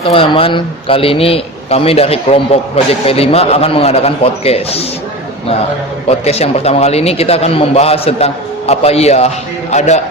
Teman-teman, kali ini kami dari kelompok Project P5 akan mengadakan podcast. Nah, podcast yang pertama kali ini kita akan membahas tentang apa iya ada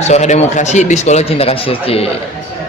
suara demokrasi di Sekolah Cinta Kasih C.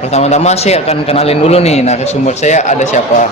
Pertama-tama saya akan kenalin dulu nih narasumber saya ada siapa.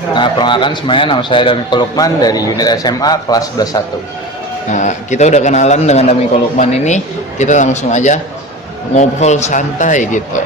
Nah, perkenalkan semuanya, nama saya Damiko Lukman dari unit SMA kelas 11-1. Nah, kita udah kenalan dengan Damiko Lukman ini, kita langsung aja ngobrol santai gitu.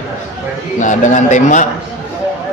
Nah, dengan tema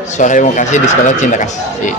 suara demokrasi di Sekolah Cinta Kasih.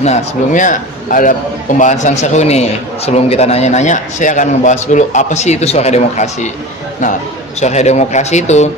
Nah, sebelumnya ada pembahasan seru nih. Sebelum kita nanya-nanya, saya akan ngebahas dulu apa sih itu suara demokrasi. Nah, suara demokrasi itu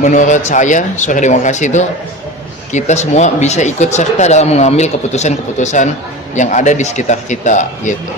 menurut saya suara demokrasi itu kita semua bisa ikut serta dalam mengambil keputusan-keputusan yang ada di sekitar kita gitu.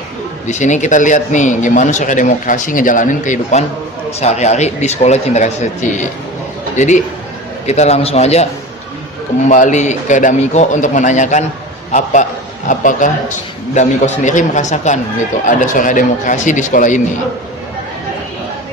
Di sini kita lihat nih gimana suara demokrasi ngejalanin kehidupan sehari-hari di Sekolah Cinta Kasih. Jadi kita langsung aja kembali ke Damiko untuk menanyakan apakah Damiko sendiri merasakan gitu ada suara demokrasi di sekolah ini.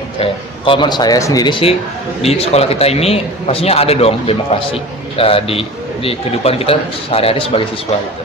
Oke. Kalau menurut saya sendiri sih di sekolah kita ini pastinya ada dong demokrasi di kehidupan kita sehari-hari sebagai siswa gitu.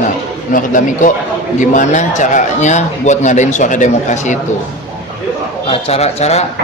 Nah, menurut Damiko gimana caranya buat ngadain suara demokrasi itu? Cara-cara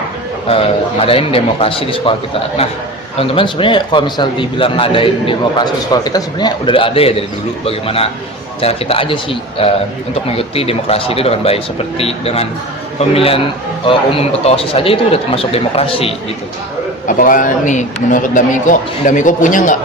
ngadain demokrasi di sekolah kita. Nah, teman-teman sebenarnya kalau misal dibilang ngadain demokrasi di sekolah kita sebenarnya udah ada ya dari dulu. Bagaimana cara kita aja sih untuk mengikuti demokrasi itu dengan baik, seperti dengan pemilihan umum ketua OSIS saja itu udah termasuk demokrasi gitu. Apakah nih menurut Damiko punya nggak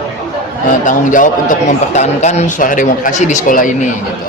tanggung jawab untuk mempertahankan suara demokrasi di sekolah ini gitu?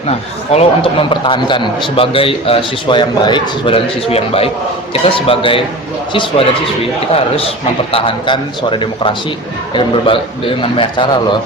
Nah, kalau untuk mempertahankan sebagai siswa yang baik, siswa dan siswi yang baik, kita sebagai siswa dan siswi kita harus mempertahankan suara demokrasi dengan banyak cara loh.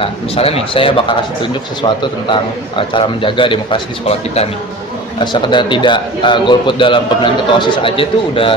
Nah, misalnya nih, saya bakal kasih tunjuk sesuatu tentang cara menjaga demokrasi di sekolah kita nih. Sekedar tidak golput dalam pemilihan ketua OSIS aja tuh udah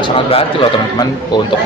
sangat berarti loh teman-teman untuk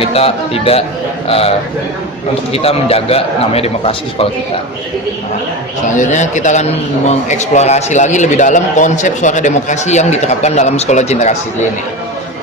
kita menjaga namanya demokrasi di sekolah kita. Selanjutnya kita akan mengeksplorasi lagi lebih dalam konsep suara demokrasi yang diterapkan dalam Sekolah Cinta Kasih ini.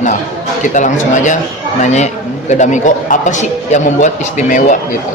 Nah, kita langsung aja nanya ke Damiko, apa sih yang membuat istimewa gitu?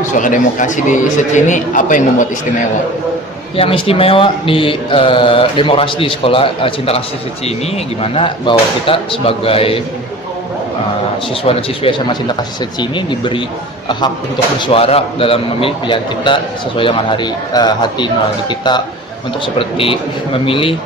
Suara demokrasi di SECI ini apa yang membuat istimewa? Yang istimewa di demokrasi di Sekolah Cinta Kasih SECI ini gimana bahwa kita sebagai siswa dan siswi SMA Cinta Kasih SECI ini diberi hak untuk bersuara dalam memilih pilihan kita sesuai dengan hati nurani kita, untuk seperti memilih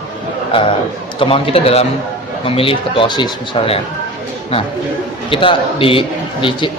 kemauan kita dalam memilih ketua OSIS misalnya. Nah, kita di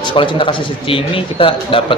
Sekolah Cinta Kasih SECI ini kita dapat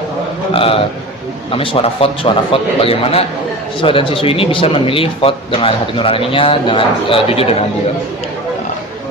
namanya suara vote bagaimana siswa dan siswi ini bisa memilih vote dengan hati nuraninya, dengan jujur dan adil.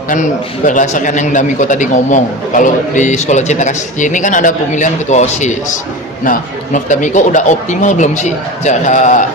Kan berdasarkan yang Damiko tadi ngomong, kalau di Sekolah Cinta Kasih ini kan ada pemilihan ketua OSIS. Nah, menurut Damiko udah optimal belum sih cara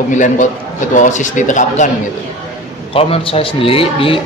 pemilihan ketua OSIS diterapkan gitu? Kalau menurut saya sendiri di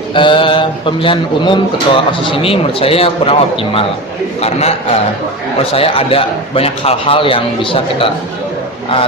pemilihan umum ketua OSIS ini menurut saya kurang optimal, karena menurut saya ada banyak hal-hal yang bisa kita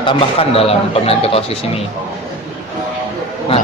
tambahkan dalam pemilihan ketua OSIS ini. Nah,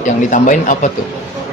yang ditambahin apa tuh?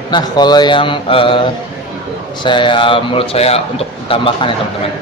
Nah, kalau yang menurut saya untuk ditambahkan ya teman-teman.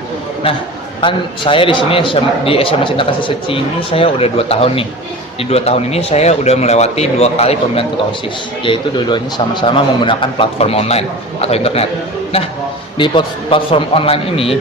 Nah, kan saya di sini di SMA Cinta Kasih SECI ini saya udah 2 tahun nih. Di 2 tahun ini saya udah melewati 2 kali pemilihan ketua OSIS, yaitu dua-duanya sama-sama menggunakan platform online atau internet. Nah, di platform online ini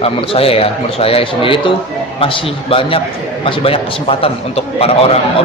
menurut saya sendiri tuh masih banyak kesempatan untuk para orang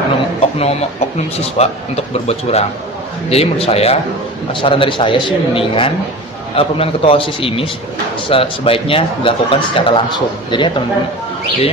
oknum siswa untuk berbuat curang. Jadi menurut saya, saran dari saya sih mendingan pemilihan ketua OSIS ini sebaiknya dilakukan secara langsung. Jadi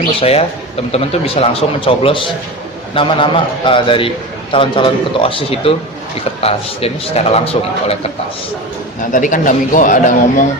menurut saya teman-teman tuh bisa langsung mencoblos nama-nama dari calon-calon ketua OSIS itu di kertas, jadi secara langsung oleh kertas. Nah, tadi kan Damiko ada ngomong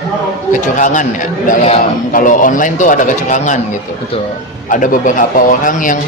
kecurangan ya, dalam kalau online tuh ada kecurangan gitu. Betul. Ada beberapa orang yang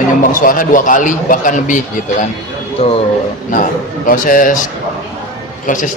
menyumbang suara 2 kali bahkan lebih gitu kan. Betul. Nah, proses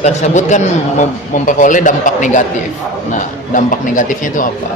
tersebut kan memperoleh dampak negatif. Nah, dampak negatifnya itu apa?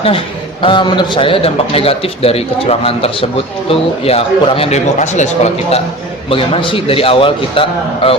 Nah, menurut saya dampak negatif dari kecurangan tersebut itu ya kurangnya demokrasi dari sekolah kita. bagaimana sih dari awal kita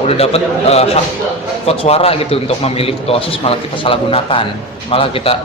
udah dapat hak vote suara gitu untuk memilih ketua OSIS, malah kita salah gunakan, malah kita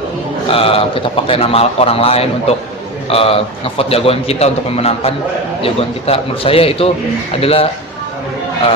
pakai nama orang lain untuk ngevote jagoan kita, untuk memenangkan jagoan kita. Menurut saya itu adalah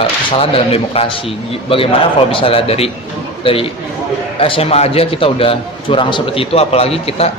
kesalahan dalam demokrasi. Bagaimana kalau misalnya dari SMA aja kita udah curang seperti itu, apalagi kita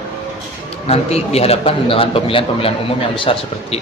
nanti dihadapkan dengan pemilihan-pemilihan umum yang besar seperti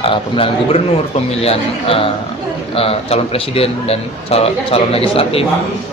pemilihan gubernur, pemilihan calon presiden dan calon legislatif.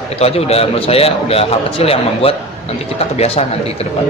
Itu aja udah menurut saya udah hal kecil yang membuat nanti kita kebiasaan nanti ke depan.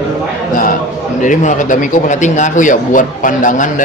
Nah, jadi menurut Damiko berarti ngaruh ya buat pandangan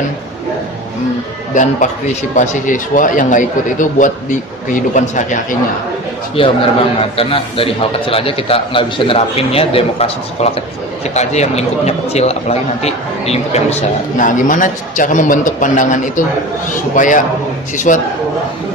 dan partisipasi siswa yang nggak ikut itu buat di kehidupan sehari-harinya. Iya benar banget, karena dari hal kecil aja kita nggak bisa nerapinnya demokrasi di sekolah kita aja yang lingkupnya kecil, apalagi nanti di lingkup yang besar. Nah, gimana cara membentuk pandangan itu supaya siswa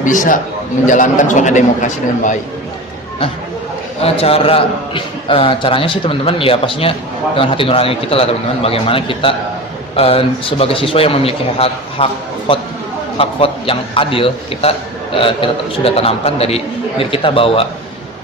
bisa menjalankan suara demokrasi dengan baik? Nah, caranya sih teman-teman ya pastinya dengan hati nurani kita lah teman-teman. Bagaimana kita sebagai siswa yang memiliki hak vote yang adil, kita sudah tanamkan dari diri kita bahwa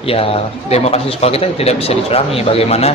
ya demokrasi di sekolah kita tidak bisa dicurangi. Bagaimana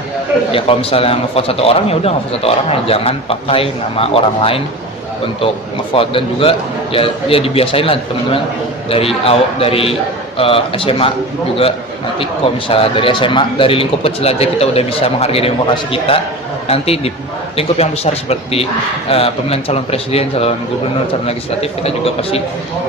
ya kalau misalnya ngevote satu orang ya udah ngevote satu orang, ya jangan pakai nama orang lain untuk ngevote. Dan juga ya dibiasain lah teman-teman dari SMA juga. Nanti kalau misalnya dari SMA, dari lingkup kecil aja kita udah bisa menghargai demokrasi kita, nanti di lingkup yang besar seperti pemilihan calon presiden, calon gubernur, calon legislatif, kita juga pasti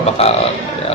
bakal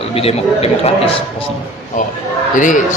lebih demokratis pastinya. Oh, jadi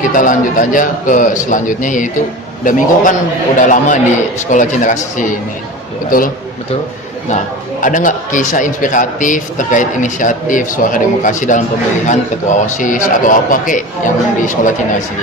kita lanjut aja ke selanjutnya, yaitu Damiko kan udah lama di Sekolah Cinta Kasih ini, betul? Betul. Nah, ada nggak kisah inspiratif terkait inisiatif suara demokrasi dalam pemilihan ketua OSIS atau apa kek yang di Sekolah Cinta Kasih?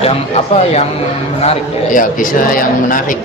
Yang apa yang menarik ya? Ya, kisah yang menarik.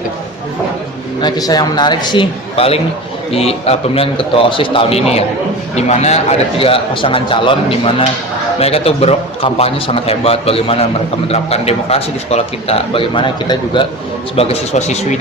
Nah, kisah yang menarik sih paling di pemilihan ketua OSIS tahun ini ya, dimana ada 3 pasangan calon, dimana mereka tuh berkampanye sangat hebat, bagaimana mereka menerapkan demokrasi di sekolah kita, bagaimana kita juga sebagai siswa-siswi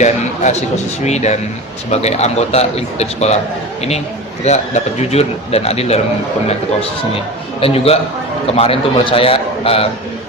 dan sebagai anggota lingkup dari sekolah ini kita dapat jujur dan adil dalam pemilihan ketua OSIS ini. Dan juga kemarin tuh menurut saya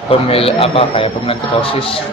pemilihan ketua OSIS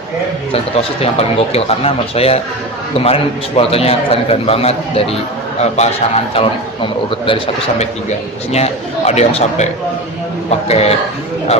dan ketua OSIS itu yang paling gokil, karena menurut saya kemarin supporternya keren banget dari pasangan calon nomor urut dari 1 sampai 3. Maksudnya ada yang sampai pakai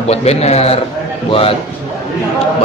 buat banner, buat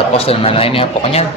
poster dan lain-lainnya. Pokoknya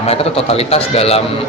mereka tuh totalitas dalam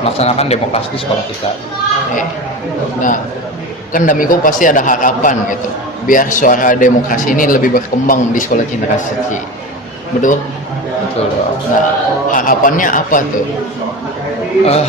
melaksanakan demokrasi di sekolah kita. Nah, kan Damiko pasti ada harapan gitu, biar suara demokrasi ini lebih berkembang di Sekolah Cinta Kasih. Betul? Betul. Nah, harapannya apa tuh?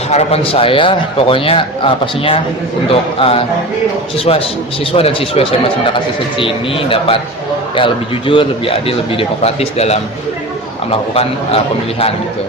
Harapan saya pokoknya pastinya untuk siswa dan siswi SMA Cinta Kasih Seci ini dapat ya lebih jujur, lebih adil, lebih demokratis dalam melakukan pemilihan gitu.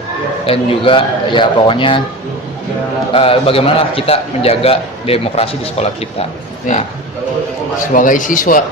Dan juga ya pokoknya bagaimana kita menjaga demokrasi di sekolah kita. Nih, sebagai siswa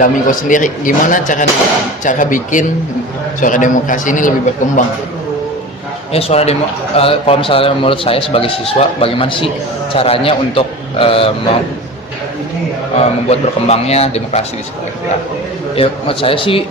Damiko sendiri, gimana cara bikin suara demokrasi ini lebih berkembang? Ya kalau misalnya menurut saya sebagai siswa, bagaimana sih caranya untuk membuat berkembangnya demokrasi di sekolah kita? Ya menurut saya sih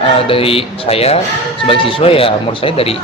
dari saya sebagai siswa ya menurut saya dari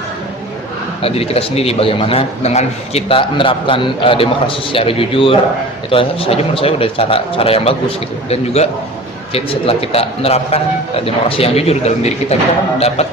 diri kita sendiri, bagaimana dengan kita menerapkan demokrasi secara jujur, itu saja menurut saya udah cara yang bagus gitu. Dan juga setelah kita menerapkan demokrasi yang jujur dalam diri kita kan dapat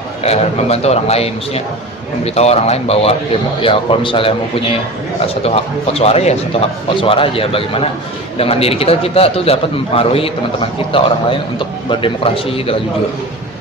membantu orang lain, maksudnya memberitahu orang lain bahwa ya kalau misalnya mempunyai satu hak vote suara ya satu hak vote suara aja. Bagaimana dengan diri kita tuh dapat mempengaruhi teman-teman kita, orang lain untuk berdemokrasi dengan jujur.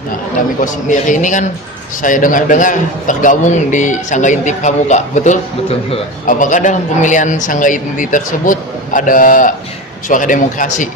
Nah, Damiko sendiri ini kan saya dengar-dengar tergabung di Sangga Inti Pramuka, betul? Betul. Apakah dalam pemilihan Sangga Inti tersebut ada suara demokrasi?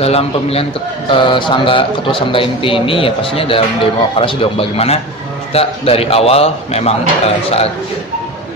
Dalam pemilihan ketua Sangga Inti ini ya pastinya dalam demokrasi dong. Bagaimana kita dari awal memang saat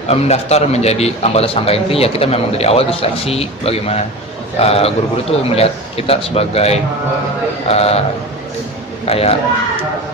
mendaftar menjadi anggota Sangga Inti ya kita memang dari awal diseleksi, bagaimana guru-guru tuh melihat kita sebagai kayak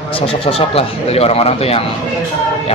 sosok-sosok lah dari orang-orang tuh yang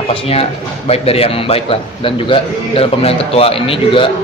pastinya baik dari yang baik lah. Dan juga dalam pemilihan ketua ini juga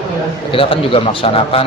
kita kan juga melaksanakan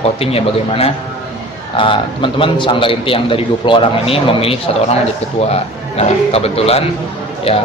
voting ya, bagaimana teman-teman Sangga Inti yang dari 20 orang ini memilih satu orang menjadi ketua. Nah, kebetulan ya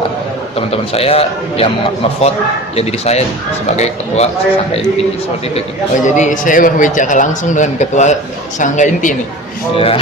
teman-teman saya yang ngevote ya diri saya sebagai ketua Sangga Inti seperti itu. Oh, jadi saya berbicara langsung dengan ketua Sangga Inti nih. Ya,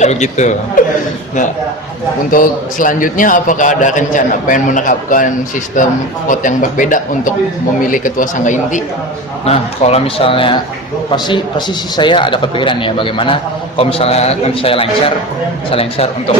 ya begitu. Nah, untuk selanjutnya apakah ada rencana pengen menerapkan sistem vote yang berbeda untuk memilih ketua Sangga Inti? Nah, kalau misalnya pasti sih saya ada kepikiran ya bagaimana kalau misalnya nanti saya lengser untuk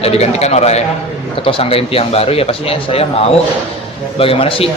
ya digantikan oleh ketua Sangga Inti yang baru, ya pastinya saya mau bagaimana sih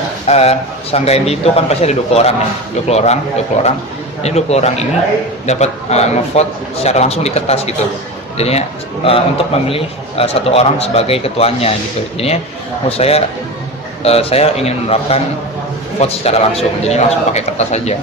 Sangga Inti itu kan pasti ada 20 orang ya, 20 orang. Ini 20 orang ini dapat ngevote secara langsung di kertas gitu. Jadinya untuk memilih satu orang sebagai ketuanya gitu. Jadinya menurut saya ingin menerapkan vote secara langsung. Jadi langsung pakai kertas saja.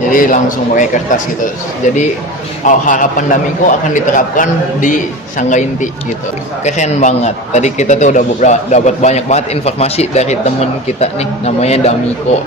Jadi langsung pakai kertas gitu. Jadi harapan Damiko akan diterapkan di Sangga Inti gitu. Keren banget. Tadi kita tuh udah dapat banyak banget informasi dari temen kita nih, namanya Damiko.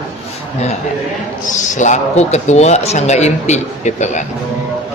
Ya, selaku ketua Sangga Inti gitu kan.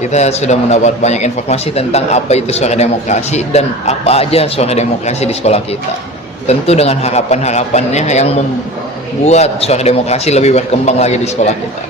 Kita sudah mendapat banyak informasi tentang apa itu suara demokrasi dan apa aja suara demokrasi di sekolah kita. Tentu dengan harapan-harapannya yang membuat suara demokrasi lebih berkembang lagi di sekolah kita.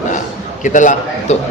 Nah,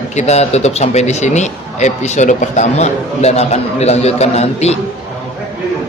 kita tutup sampai di sini episode pertama dan akan dilanjutkan nanti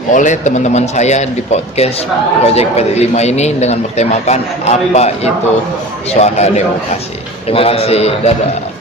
oleh teman-teman saya di podcast Project PT5 ini dengan bertemakan apa itu suara demokrasi. Terima kasih, dadah.